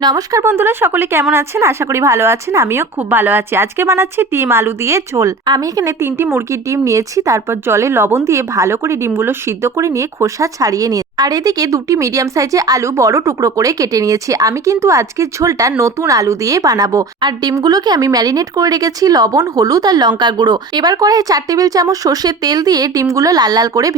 নমস্কার বন্ধুরা, সকলে কেমন আছেন? আশা করি ভালো আছেন। আমিও খুব ভালো আছি। আজকে বানাচ্ছি ডিম আলু দিয়ে ঝোল। আমি এখানে 3টি মুরগির ডিম নিয়েছি। তারপর জলে লবণ দিয়ে ভালো করে ডিমগুলো সিদ্ধ করে নিয়ে খোসা ছাড়িয়ে নিয়ে আর এদিকে 2টি মিডিয়াম সাইজের আলু বড় টুকরো করে কেটে নিয়েছি। আমি কিন্তু আজকের ঝোলটা নতুন আলু দিয়ে বানাবো। আর ডিমগুলোকে আমি ম্যারিনেট করে রেখেছি লবণ, হলুদ আর লঙ্কা গুঁড়ো। এবার কড়াইয়ে 4 টেবিল চামচ সর্ষের তেল দিয়ে ডিমগুলো লাল লাল করে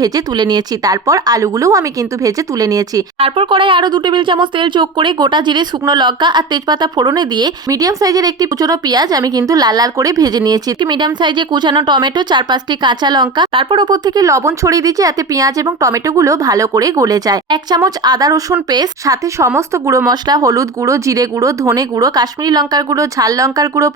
ভেজে তুলে নিয়েছি। তারপর আলুগুলোও আমি কিন্তু ভেজে তুলে নিয়েছি। তারপর কড়াইয়ে আরো 2 টেবিল চামচ তেল যোগ করে গোটা জিরে, শুকনো লঙ্কা আর তেজপাতা ফোড়নে দিয়ে মিডিয়াম সাইজের একটি কুচনো পেঁয়াজ আমি কিন্তু লাল লাল করে ভেজে নিয়েছি। একটি মিডিয়াম সাইজে কুচানো টমেটো, 4-5টি কাঁচা লঙ্কা, তারপর ওপর থেকে লবণ ছড়িয়ে দিয়েছি যাতে পেঁয়াজ এবং টমেটো গুলো ভালো করে গলে যায়। 1 চামচ আদা রসুন পেস্ট, সাথে সমস্ত গুঁড়ো মশলা, হলুদ গুঁড়ো, জিরে গুঁড়ো, ধনে গুঁড়ো, কাশ্মীরি লঙ্কার গুঁড়ো, ঝাল লঙ্কার গুঁড়ো,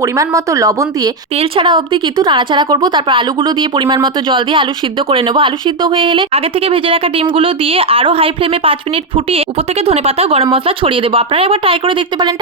পরিমাণ মতো লবণ দিয়ে তেল ছাড়া অবধি কিন্তু নাড়াচাড়া করবো। তারপর আলুগুলো দিয়ে পরিমাণ মতো জল দিয়ে আলু সিদ্ধ করে নেবো। আলু সিদ্ধ হয়ে এলে আগে থেকে ভেজে রাখা ডিমগুলো দিয়ে আরো হাই ফ্লেমে 5 মিনিট ফুটিয়ে উপর থেকে ধনেপাতা, গরম মশলা ছড়িয়ে দেবো। আপনারা একবার ট্রাই করে দেখতে পারেন।